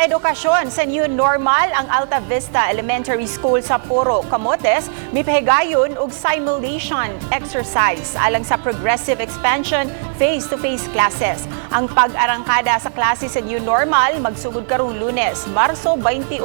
sa edukasyon sa new normal ang Altavista Elementary School sa Poro, Camotes, gipahigayon og simulation exercise alang sa progressive expansion face-to-face classes. Ang pag-arangkada sa klase sa new normal magsugod karong Lunes, Marso 28.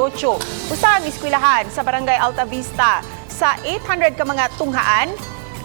Usa ang eskwelahan sa Barangay Altavista sa 800 ka mga tunghaan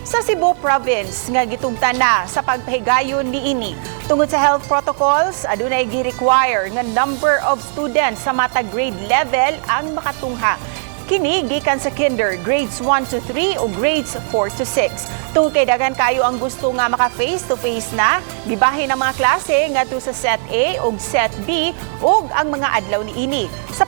sa Cebu Province nga gitugtan na sa pagpahigayon niini. Tungod sa health protocols, adunay gi-require nga number of students sa matag grade level ang makatungha. Kini gikan sa kinder, grades 1 to 3 o grades 4 to 6. Tungod kay daghan kayo ang gusto nga maka face-to-face na, gibahin ang mga klase ngadto sa set A o set B ug ang mga adlaw niini. Sa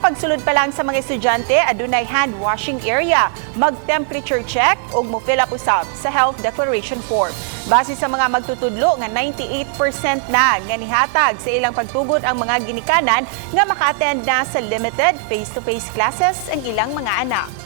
pagsulod pa lang sa mga estudyante, adunay hand washing area, mag-temperature check ug mo-fill up usab sa health declaration form. Base sa mga magtutudlo nga 98% na nga nihatag sa ilang pagtugod ang mga ginikanan nga maka-attend na sa limited face-to-face classes ang ilang mga anak.